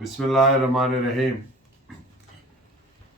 बिस्मिल्लाहिर्रहमानिर्रहीम।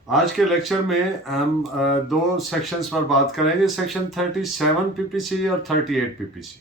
आज के लेक्चर में हम दो सेक्शंस पर बात करेंगे, सेक्शन 37 पीपीसी और 38 पीपीसी।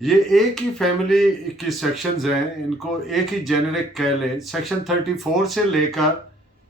ये एक ही फैमिली की सेक्शंस हैं, इनको एक ही जेनेरिक कह लें। सेक्शन 34 से लेकर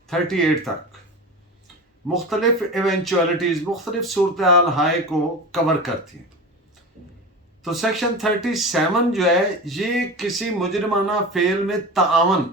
38 तक मुख्तलिफ इवेंचुअलिटीज़, मुख्तलिफ सूरत हाल को कवर करती हैं। तो सेक्शन 37 जो है ये किसी मुजरिमाना फेल में तावन,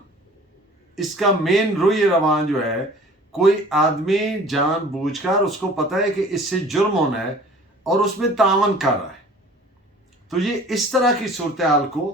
इसका मेन रुई रवान जो है, कोई आदमी जानबूझकर उसको पता है कि इससे जुर्म होना है और उसमें तावन कर रहा है, तो ये इस तरह की सूरत हाल को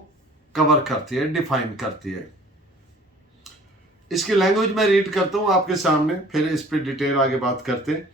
कवर करती है, डिफाइन करती है। इसकी लैंग्वेज मैं रीड करता हूं आपके सामने, फिर इस पर डिटेल आगे बात करते हैं।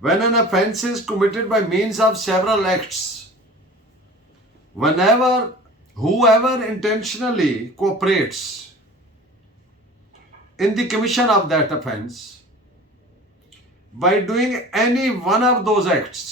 When an offence is committed by means of several acts, whenever whoever intentionally cooperates in the commission of that offense by doing any one of those acts,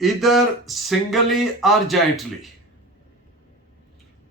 either singly or jointly,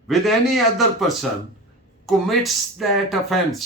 with any other person, commits that offense.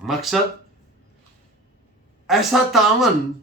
मकसद ऐसा तावन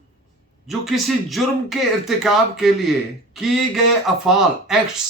जो किसी जुर्म के इर्तिकाब के लिए किए गए अफाल, एक्ट्स,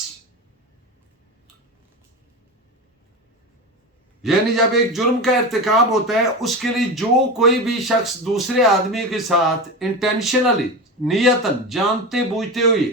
यानी जब एक जुर्म का इर्तिकाब होता है उसके लिए जो कोई भी शख्स दूसरे आदमी के साथ इंटेंशनली, नियतन, जानते बूझते हुए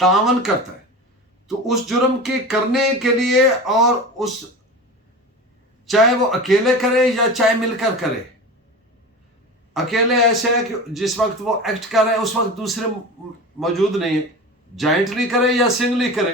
तावन करता है, तो उस जुर्म के करने के लिए, और उस चाहे वो अकेले करे या चाहे मिलकर करे। अकेले ऐसे है कि जिस वक्त वो एक्ट कर रहे हैं उस वक्त दूसरे मौजूद नहीं है, जॉइंटली करे या सिंगली करे,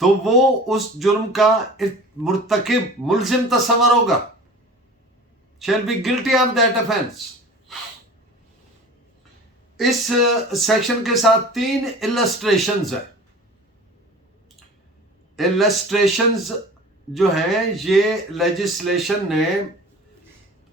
तो वो उस जुर्म का मुर्तकिब, मुल्जिम तस्वर होगा, shall be guilty of that offence. इस सेक्शन के साथ 3 इलस्ट्रेशंस है। इलस्ट्रेशंस जो है ये लेजिस्लेशन ने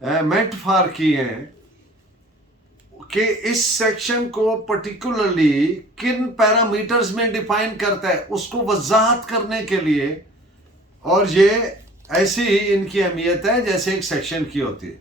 मेंट फॉर की हैं कि इस सेक्शन को पर्टिकुलरली किन पैरामीटर्स में डिफाइन करता है उसको वजाहत करने के लिए, और ये ऐसी ही इनकी अहमियत है जैसे एक सेक्शन की होती है।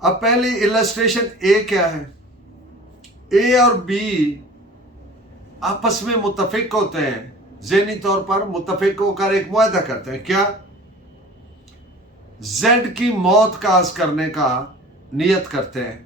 अब पहली इलस्ट्रेशन ए क्या है? ए और बी आपस में मुत्तफिक होते हैं, ज़हनी तौर पर मुत्तफिक होकर एक मुआहदा करते हैं। क्या? जेड की मौत काज करने का नियत करते हैं,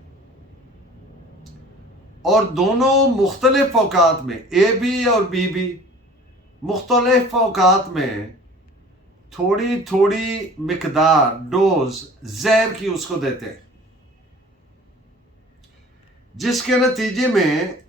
और दोनों मुख्तलिफ औकात में, ए बी और बी बी मुख्तलिफ औकात में थोड़ी थोड़ी मिकदार, डोज जहर की उसको देते हैं, जिसके नतीजे में,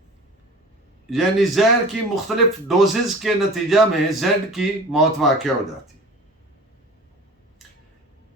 यानी जहर की मुख्तलिफ डोजेस के नतीजा में जेड की मौत वाक़या हो जाती है।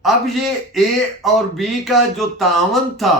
अब ये ए और बी का जो तावन था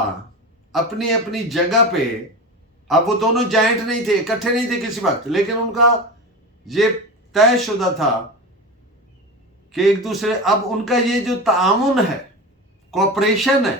अपनी अपनी जगह पे, अब वो दोनों जॉइंट नहीं थे, इकट्ठे नहीं थे किसी वक्त, लेकिन उनका ये तयशुदा था कि एक दूसरे, अब उनका ये जो ताउन है, कोऑपरेशन है,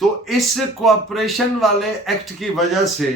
तो इस कोऑपरेशन वाले एक्ट की वजह से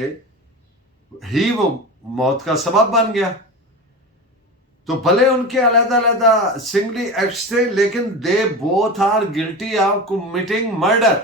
ही वो मौत का सबब बन गया। तो भले उनके अलग अलग सिंगली एक्ट्स थे, लेकिन they both are guilty of committing murder.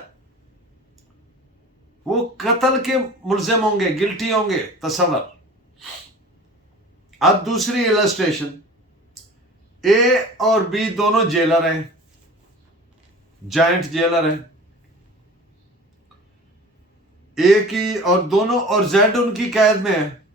वो कत्ल के मुल्जिम होंगे, गिल्टी होंगे, तसव्वुर। अब दूसरी इलस्ट्रेशन, ए और बी दोनों जेलर हैं, जॉइंट जेलर हैं। ए की और दोनों, और जेड उनकी कैद में है।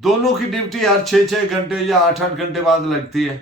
दोनों की ड्यूटी यार 6-6 घंटे या 8-8 घंटे बाद लगती है।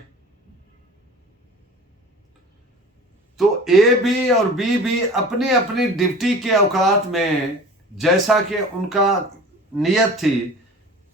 तो ए भी और बी भी अपनी अपनी ड्यूटी के औकात में, जैसा कि उनका नियत थी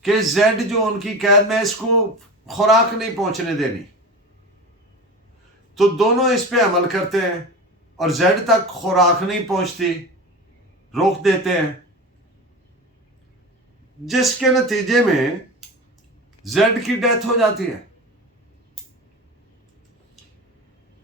कि जेड जो उनकी कैद में, इसको खुराक नहीं पहुंचने देनी, तो दोनों इस पे अमल करते हैं, और जेड तक खुराक नहीं पहुंचती, रोक देते हैं, जिसके नतीजे में जेड की डेथ हो जाती है।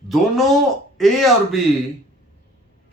दोनों ए और बी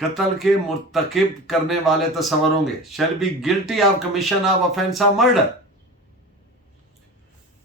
कत्ल के मुर्तकिब करने वाले तस्वर होंगे, shall be guilty of commission of offence of murder.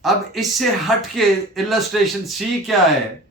अब इससे हट के इलस्ट्रेशन सी क्या है,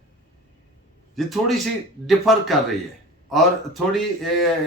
ये थोड़ी सी डिफर कर रही है और थोड़ी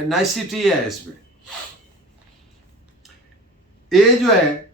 नाइसिटी है इसमें। ए जो है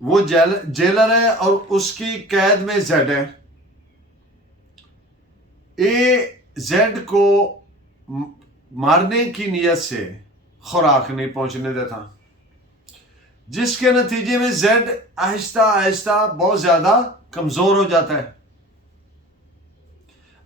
वो जेलर है और उसकी कैद में जेड है। ए जेड को मारने की नीयत से खुराक नहीं पहुंचने देता, जिसके नतीजे में जेड आहिस्ता आहिस्ता बहुत ज्यादा कमजोर हो जाता है।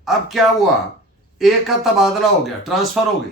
अब क्या हुआ, ए का तबादला हो गया, ट्रांसफर हो गई,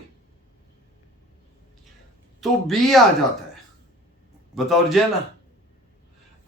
तो बी आ जाता है बतौर जेलर।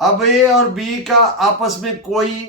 अब ए और बी का आपस में कोई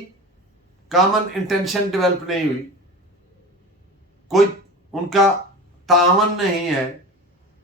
कॉमन इंटेंशन डेवलप नहीं हुई, कोई उनका तावन नहीं है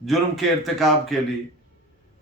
जुर्म के इर्तिकाब के लिए,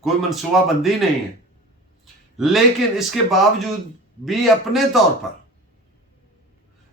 कोई मनसूबाबंदी नहीं है। लेकिन इसके बावजूद बी अपने तौर पर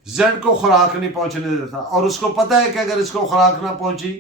जेड को खुराक नहीं पहुंचने देता और उसको पता है कि अगर इसको खुराक ना पहुंची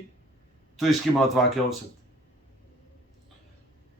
तो इसकी मौत वाक़या हो सकती।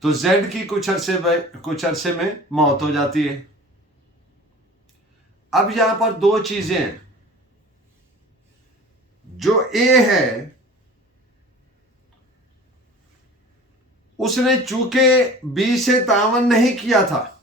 तो जेड की कुछ अरसे में मौत हो जाती है। अब यहां पर दो चीजें हैं। जो ए है उसने चूंकि बी से तावन नहीं किया था,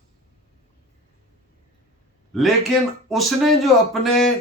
लेकिन उसने जो अपने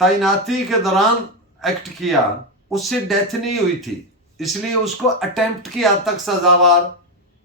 तैनाती के दौरान एक्ट किया उससे डेथ नहीं हुई थी, इसलिए उसको अटेम्प्ट की हद तक सजावार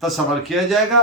तस्वर किया जाएगा।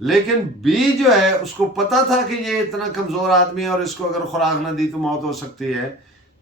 लेकिन बी जो है उसको पता था कि ये इतना कमजोर आदमी है और इसको अगर खुराक ना दी तो मौत हो सकती है,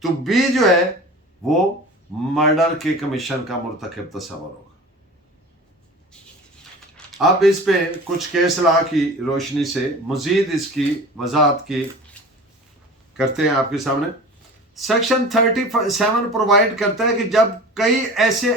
तो बी जो है वो मर्डर के कमीशन का मुर्तकिब तस्वर होगा। अब इस पे कुछ केस लॉ की रोशनी से मजीद इसकी वजाहत की करते हैं आपके सामने। सेक्शन 37 प्रोवाइड करता है कि जब कई ऐसे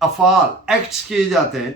अफाल एक्ट्स किए जाते हैं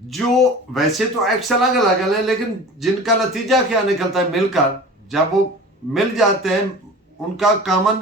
जो वैसे तो एक्ट्स अलग अलग हैं, लेकिन जिनका नतीजा क्या निकलता है मिलकर, जब वो मिल जाते हैं उनका कॉमन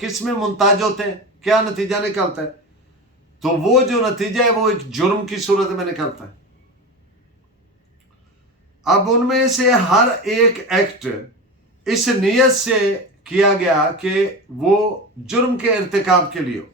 किस में मुंताज होते हैं, क्या नतीजा निकलता है, तो वो जो नतीजा है वो एक जुर्म की सूरत में निकलता है। अब उनमें से हर एक एक्ट इस नियत से किया गया कि वो जुर्म के इर्तिकाब के लिए हो।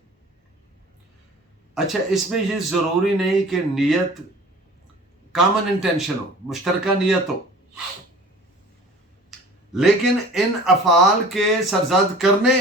अच्छा, इसमें ये जरूरी नहीं कि नियत कॉमन इंटेंशन हो, मुश्तरका नियत हो, लेकिन इन अफाल के सरजद करने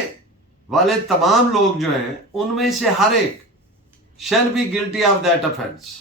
वाले तमाम लोग जो हैं उनमें से हर एक shall be guilty of that offence.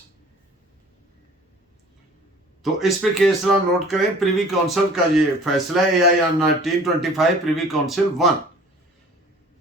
तो इस पे केस लॉ नोट करें। प्रिवी काउंसिल का ये फैसला है AI 1925 प्रिवी काउंसिल 1।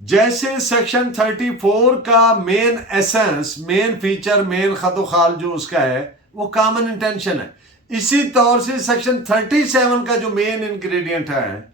जैसे सेक्शन 34 का main essence, main feature, main खतोखाल जो उसका है वो कॉमन इंटेंशन है, इसी तौर से सेक्शन 37 का जो मेन इंग्रेडिएंट है,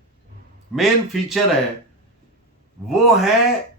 मेन फीचर है, वो है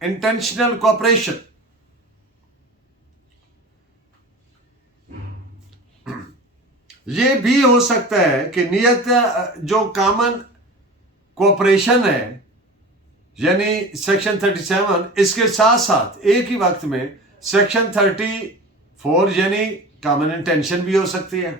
इंटेंशनल कोऑपरेशन। ये भी हो सकता है कि नियत जो कॉमन कोऑपरेशन है यानी सेक्शन 37, इसके साथ साथ एक ही वक्त में सेक्शन 34 यानी कॉमन इंटेंशन भी हो सकती है।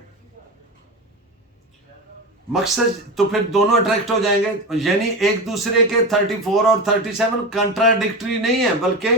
मकसद तो फिर दोनों अट्रैक्ट हो जाएंगे, यानी एक दूसरे के 34 और 37 कंट्राडिक्टरी नहीं है बल्कि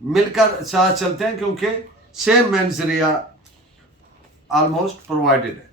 मिलकर साथ चलते हैं, क्योंकि सेम मेंजरिया ऑलमोस्ट प्रोवाइडेड है।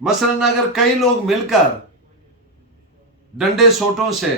मसलन अगर कई लोग मिलकर डंडे सोटों से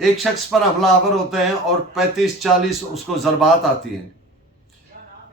एक शख्स पर हमलावर होते हैं और 35-40 उसको जरबात आती हैं,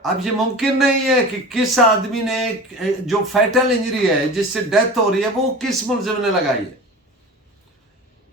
अब ये मुमकिन नहीं है कि किस आदमी ने जो फैटल इंजरी है जिससे डेथ हो रही है वो किस मुलजिम ने लगाई है।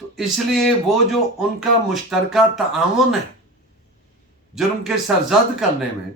तो इसलिए वो जो उनका मुश्तरका ताउन है जुर्म के सरजद करने में,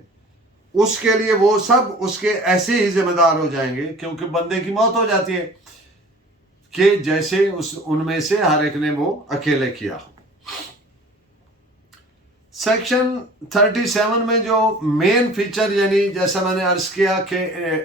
उसके लिए वो सब उसके ऐसे ही जिम्मेदार हो जाएंगे, क्योंकि बंदे की मौत हो जाती है कि जैसे उनमें से हर एक ने वो अकेले किया हो। सेक्शन 37 में जो मेन फीचर यानी जैसा मैंने अर्ज किया कि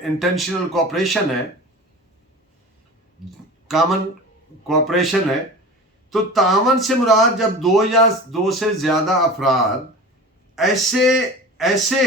इंटेंशनल कोऑपरेशन है, कॉमन कोऑपरेशन है, तो तावन से मुराद जब दो या दो से ज्यादा अफराद ऐसे ऐसे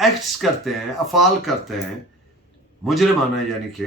एक्ट्स करते हैं, अफाल करते हैं, मुजरिमाना यानी कि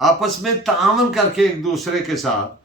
आपस में तावन करके एक दूसरे के साथ,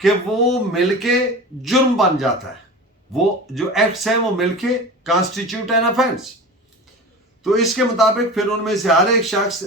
कि वो मिलके जुर्म बन जाता है, वो जो एक्ट्स हैं वो मिलके कॉन्स्टिट्यूट एन ऑफेंस। तो इसके मुताबिक फिर उनमें से हर एक शख्स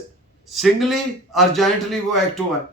सिंगली और जॉइंटली वो एक्ट हुआ है,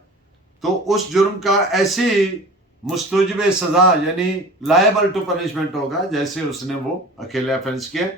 तो उस जुर्म का ऐसे ही मुस्तजब सजा यानी लायबल टू पनिशमेंट होगा जैसे उसने वो अकेले ऑफेंस किया।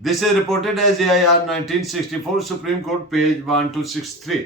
This is reported as AIR 1964, supreme court page 1263।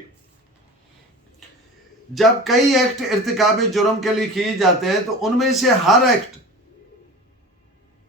जब कई एक्ट इर्तिकाब जुर्म के लिए किए जाते हैं तो उनमें से हर एक्ट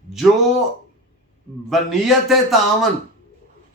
जो बनियत तावन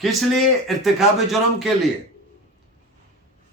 किस लिए, इर्तिकाब जुर्म के लिए,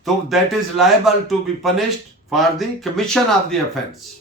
तो that is liable to be punished for the commission of the offence.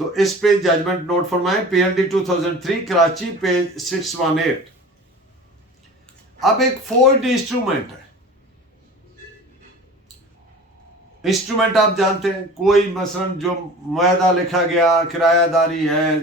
तो इस पे जजमेंट नोट फरमाएं, PLD 2003 कराची पेज 618। अब एक फोर्ड इंस्ट्रूमेंट है। इंस्ट्रूमेंट आप जानते हैं, कोई मसलन जो मुआहदा लिखा गया, किरायादारी है,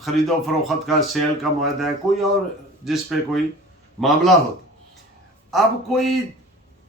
खरीदो फरोख्त का, सेल का मुआहदा है, कोई और जिस पे कोई मामला होता। अब कोई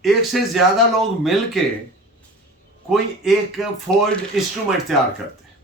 एक से ज्यादा लोग मिलके कोई एक फोर्ड इंस्ट्रूमेंट तैयार करते हैं।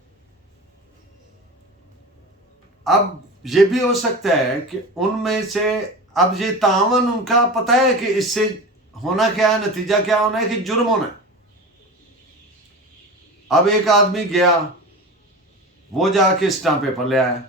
अब ये भी हो सकता है कि उनमें से, अब ये तावन उनका पता है कि इससे होना क्या है, नतीजा क्या होना है, कि जुर्म होना है। अब एक आदमी गया, वो जाके स्टाम्प पेपर ले आया,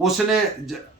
उसने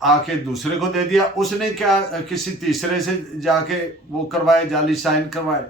आके दूसरे को दे दिया, उसने क्या किसी तीसरे से जाके वो करवाए, जाली साइन करवाए,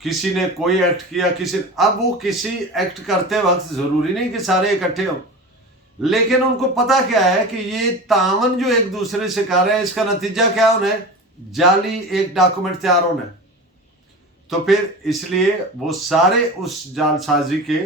किसी ने कोई एक्ट किया, किसी, अब वो किसी एक्ट करते वक्त जरूरी नहीं कि सारे इकट्ठे हो, लेकिन उनको पता क्या है कि ये तावन जो एक दूसरे से कर रहे हैं इसका नतीजा क्या होना है, जाली एक डॉक्यूमेंट तैयार होना है। तो फिर इसलिए वो सारे उस जालसाजी के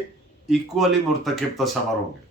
इक्वली मुर्तकिब तस्वर होंगे।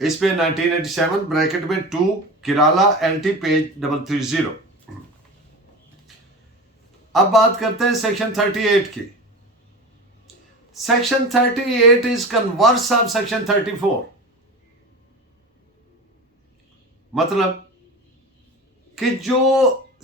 इस पे 1987 ब्रैकेट में 2 किराला LT पेज 330। अब बात करते हैं सेक्शन 38 की। Section 38 is converse of section 34। मतलब कि जो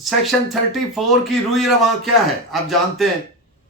सेक्शन 34 की रूई रवा क्या है, आप जानते हैं,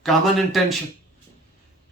कॉमन इंटेंशन,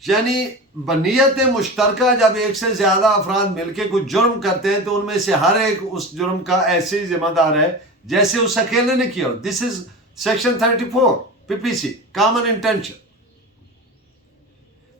यानी बनियत मुश्तरका। जब एक से ज्यादा अफराद मिलकर कुछ जुर्म करते हैं तो उनमें से हर एक उस जुर्म का ऐसे ही जिम्मेदार है जैसे उस अकेले ने किया। This is section 34 PPC, common intention.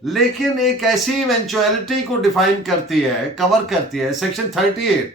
लेकिन एक ऐसी इवेंचुअलिटी को डिफाइन करती है, कवर करती है section 38,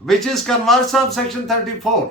which is converse of section 34।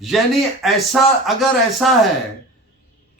यानी ऐसा, अगर ऐसा है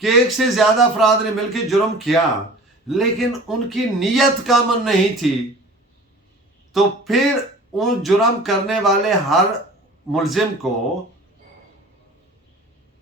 कि एक से ज्यादा अफराद ने मिलकर जुर्म किया लेकिन उनकी नीयत कामन नहीं थी, तो फिर उन जुर्म करने वाले हर मुलजिम को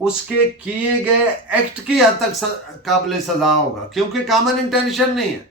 उसके किए गए एक्ट की हद तक काबिल सजा होगा, क्योंकि कॉमन इंटेंशन नहीं है।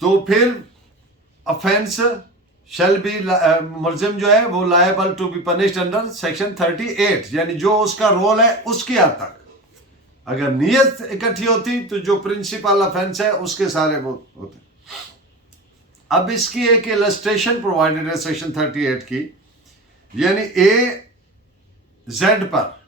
तो फिर ऑफेंस शैल बी, मुलजिम जो है वो liable to be punished under section 38, यानी जो उसका रोल है उसकी हद तक। अगर नीयत इकट्ठी होती तो जो प्रिंसिपल ऑफेंस है उसके सारे वो होते। अब इसकी एक इलस्ट्रेशन प्रोवाइडेड है सेक्शन 38 की, यानी Z पर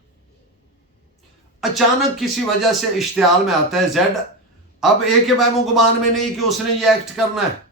अचानक किसी वजह से इश्तिहाल में आता है Z। अब A के बहमो गुमान में नहीं कि उसने ये एक्ट करना है।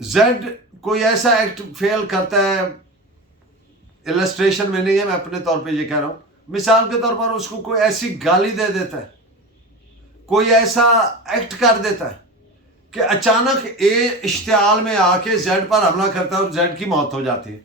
Z कोई ऐसा एक्ट फेल करता है, इलस्ट्रेशन में नहीं है, मैं अपने तौर पे ये कह रहा हूं, मिसाल के तौर पर उसको कोई ऐसी गाली दे देता है, कोई ऐसा एक्ट कर देता है कि अचानक A इश्तिहाल में आके Z पर हमला करता है और Z की मौत हो जाती है,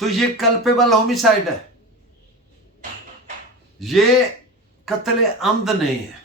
तो ये कल्पेबल होमिसाइड है, ये कत्ल अमद नहीं है।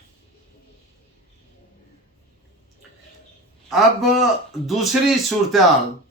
अब दूसरी सूरत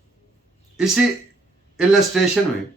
इसी इलस्ट्रेशन में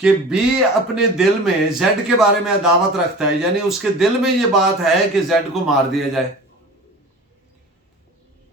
कि B अपने दिल में Z के बारे में अदावत रखता है, यानी उसके दिल में ये बात है कि Z को मार दिया जाए,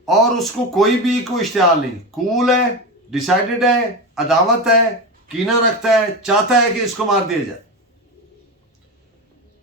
और उसको कोई भी कोई इश्तिहाल नहीं, कूल है, डिसाइडेड है, अदावत है कीना रखता है, चाहता है कि इसको मार दिया जाए,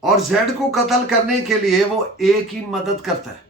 और जेड को कत्ल करने के लिए वो ए की मदद करता है।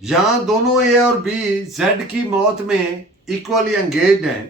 यहां दोनों ए और बी जेड की मौत में इक्वली एंगेज हैं,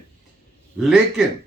लेकिन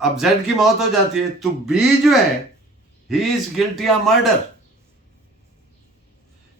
अब जेड की मौत हो जाती है तो बी जो है he is guilty of murder,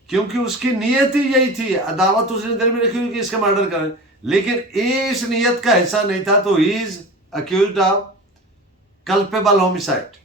क्योंकि उसकी नीयत ही यही थी, अदावत उसने दिल में रखी हुई कि इसका मर्डर करें, लेकिन ए इस नीयत का हिस्सा नहीं था, तो he is accused of culpable homicide.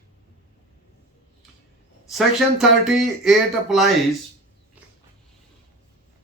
Section 38 applies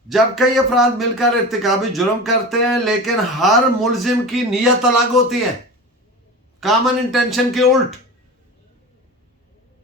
जब कई अफराद मिलकर इर्तिकाबी जुर्म करते हैं, लेकिन हर मुलजिम की नीयत अलग होती है, कॉमन इंटेंशन के उल्ट,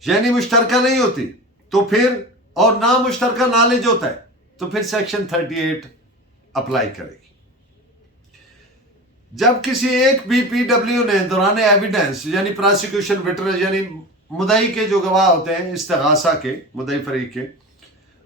यानी मुश्तरका नहीं होती, तो फिर और ना मुश्तरका नॉलेज होता है, तो फिर सेक्शन 38 अप्लाई करेगी। जब किसी एक बीपीडब्ल्यू ने दौरान एविडेंस यानी प्रोसिक्यूशन विटनेस यानी मुदई के जो गवाह होते हैं इस्तिगासा के मुदई फरीक के,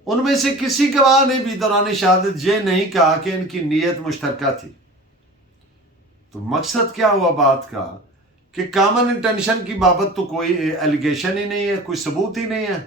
उनमें से किसी गवाह ने भी दौरान शहादत ये नहीं कहा कि इनकी नीयत मुश्तरका थी, तो मकसद क्या हुआ बात का कि कॉमन इंटेंशन की बाबत तो कोई एलिगेशन ही नहीं है, कोई सबूत ही नहीं है,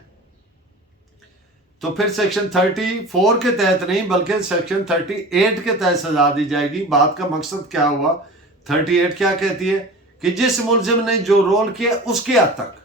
तो फिर सेक्शन 34 के तहत नहीं बल्कि सेक्शन 38 के तहत सजा दी जाएगी। बात का मकसद क्या हुआ, 38 क्या कहती है कि जिस मुलजिम ने जो रोल किया उसके हद तक।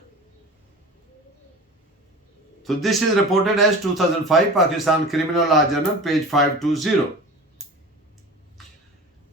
तो this is reported as 2005 Pakistan criminal law journal page 520।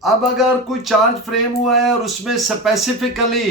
अब अगर कोई चार्ज फ्रेम हुआ है और उसमें स्पेसिफिकली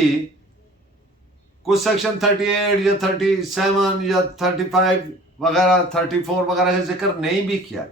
कुछ सेक्शन 38 या 37 या 35 वगैरह 34 वगैरह का जिक्र नहीं भी किया,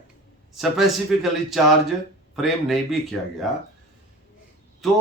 स्पेसिफिकली चार्ज फ्रेम नहीं भी किया गया, तो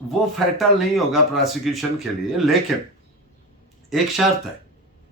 वो फैटल नहीं होगा प्रोसिक्यूशन के लिए, लेकिन एक शर्त है,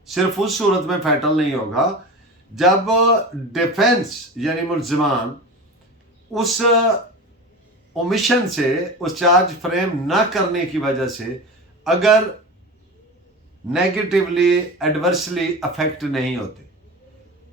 सिर्फ उस सूरत में फैटल नहीं होगा जब डिफेंस यानी मुल्जिमान उस ओमिशन से, उस चार्ज फ्रेम ना करने की वजह से अगर नेगेटिवली एडवर्सली अफेक्ट नहीं होते,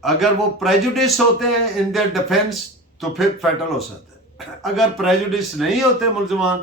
अगर वो प्रेजुडिस होते हैं इन देयर डिफेंस तो फिर फैटल हो सकता है, अगर प्रेजुडिस नहीं होते मुल्जिमान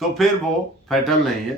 तो फिर वो फैटल नहीं है।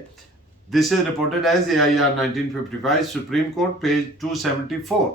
This is reported as AIR 1955 supreme court page 274।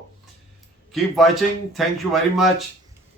Keep watching, thank you very much,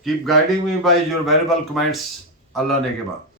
keep guiding me by your variable comments. Allah ने के बाद।